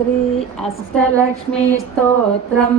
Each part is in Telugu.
శ్రీ అష్టలక్ష్మీ స్తోత్రం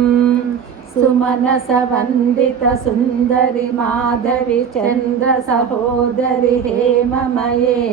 సుమనస వందిత సుందరి మాధవి చంద్ర సహోదరి హేమమయే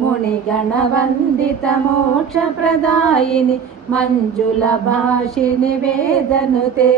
మునిగణ వందిత మోక్ష ప్రదాయిని మంజుల భాషిని వేదనుతే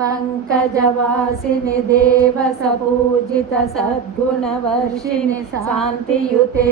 పంకజవాసిని దేవస పూజిత సద్గుణవర్షిణి శాంతియుతే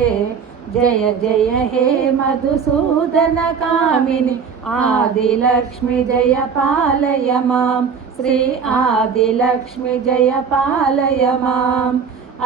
జయ జయ హే మధుసూదన కామిని ఆదిలక్ష్మి జయ పాలయ మాం శ్రీ ఆదిలక్ష్మి జయ పాలయ మాం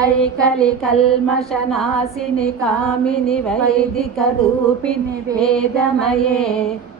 ఐకలి కల్మషనాశిని కామిని వైదిక రూపిణి వేదమయే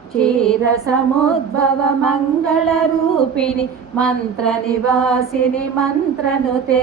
క్షీర సముద్భవ మంగళ రూపిణి మంత్ర నివాసిని మంత్రనుతే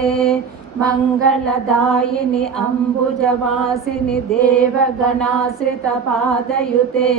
మంగళదాయిని అంబుజవాసిని దేవగణాశ్రిత పాదయుతే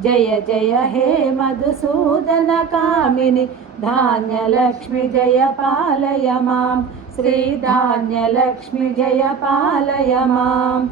జయ జయ హే మధుసూదన కామిని ధాన్యలక్ష్మి జయ పాలయ మాం శ్రీ ధాన్యలక్ష్మి జయ పాలయ మాం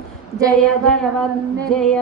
జయ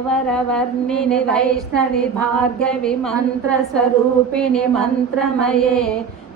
వరవర్ణిని వైష్ణవి భార్గవి మంత్రస్వరూపిణి మంత్రమయే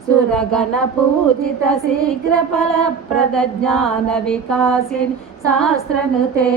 సురగణ పూజిత శీఘ్ర ఫలప్రద జ్ఞాన వికాసిని శాస్త్రనుతే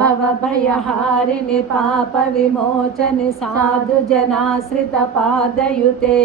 భవభయహారిణి పాప విమోచని సాధు జనాశ్రిత పాదయుతే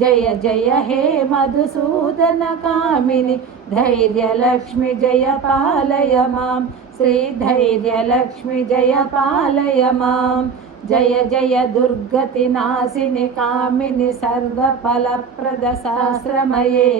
జయ జయ హే మధుసూదన కామిని ధైర్యలక్ష్మి జయ పాలయ మాం శ్రీ ధైర్యలక్ష్మి జయ పాలయ మాం జయ జయ దుర్గతి నాశిని కామిని సర్వఫలప్రద శాస్త్రమయే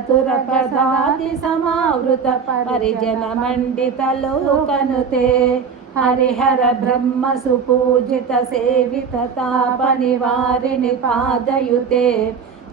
రజగజతురకదాది సమావృత పరిజన మండిత లోకనుతే హరిహర బ్రహ్మ సుపూజిత సేవిత తాప నివారిణి పాదయుతే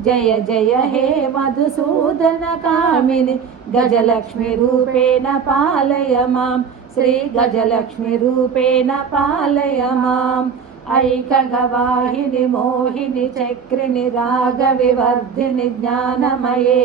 జయ జయ హే మధుసూదన కామిని గజలక్ష్మి రూపేణ పాలయ మాం శ్రీ గజలక్ష్మి రూపేణ పాలయ మాం ఐకగవాహిని మోహిని చక్రిని రాగ వివర్ధిని జ్ఞానమయే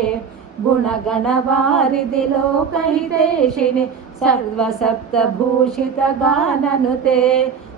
గుణగణవారిధి లోకహితేషిని సర్వసప్తభూషిత గాననుతే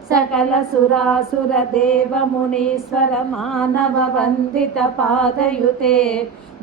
సకల సురాసుర దేవ మునీశ్వర మానవ వందిత పాదయుతే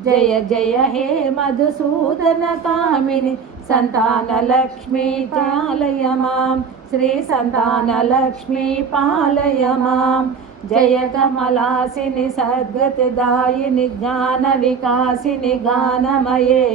జయ జయ హే మధుసూదన కామిని సంతానలక్ష్మీ పాలయ మాం శ్రీ సంతానలక్ష్మీ పాలయ మాం జయ కమలాసిని సద్గతిదాయిని జ్ఞాన వికాసిని గానమయే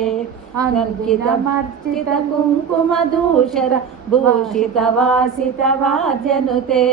అంకితమర్చిత కుంకుమ దూషర భూషిత వాసిత వాద్యనుతే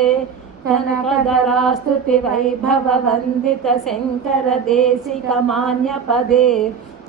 కనకధరాస్తుతి వైభవ వందిత శంకర దేశిక మాన్య పదే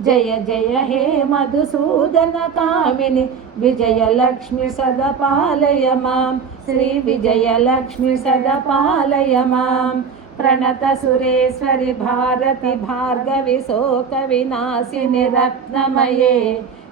జయ జయ హే మధుసూదన కామిని విజయలక్ష్మి సదా పాలయ మాం శ్రీ విజయలక్ష్మి సదా పాలయ మాం ప్రణత సురేశ్వరి భారతి భార్గవి శోక వినాశిని రత్నమయే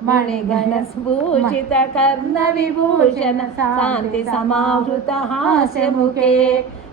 మణిగణ భూషిత కర్ణ విభూషణ శాంతి సమావృత హాస్యముఖే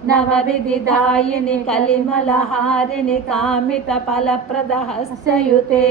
నవవిధి దాయిని కలిమలహారిణి కామిత ఫలప్రద హస్తయుతే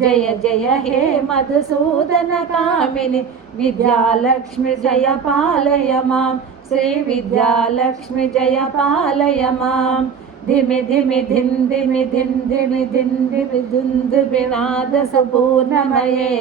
జయ జయ హే మధుసూదన కామిని విద్యాలక్ష్మి జయ పాలయ మాం శ్రీ విద్యాలక్ష్మి జయ పాలయ మాం ధిమి ధిమి ధిం ధిమి ధిం ధిమి ధిం ధిమి దుందుభి నాద సుపూర్ణమయే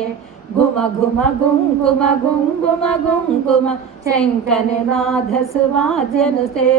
ఘుమ ఘుమ గుంకుమ గుంకుమ గుంకుమ శంకని నాద సువాద్యనుతే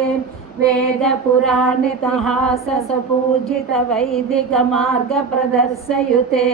వేద పురాణిత హాస పూజిత వైదిక మార్గ ప్రదర్శయుతే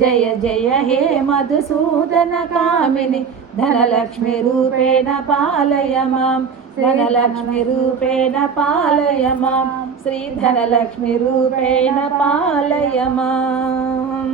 జయ జయ హే మధుసూదన కామిని ధనలక్ష్మి రూపేణ పాలయ మాం ధనలక్ష్మి రూపేణ పాలయ మాం శ్రీ ధనలక్ష్మి రూపేణ పాలయ మాం.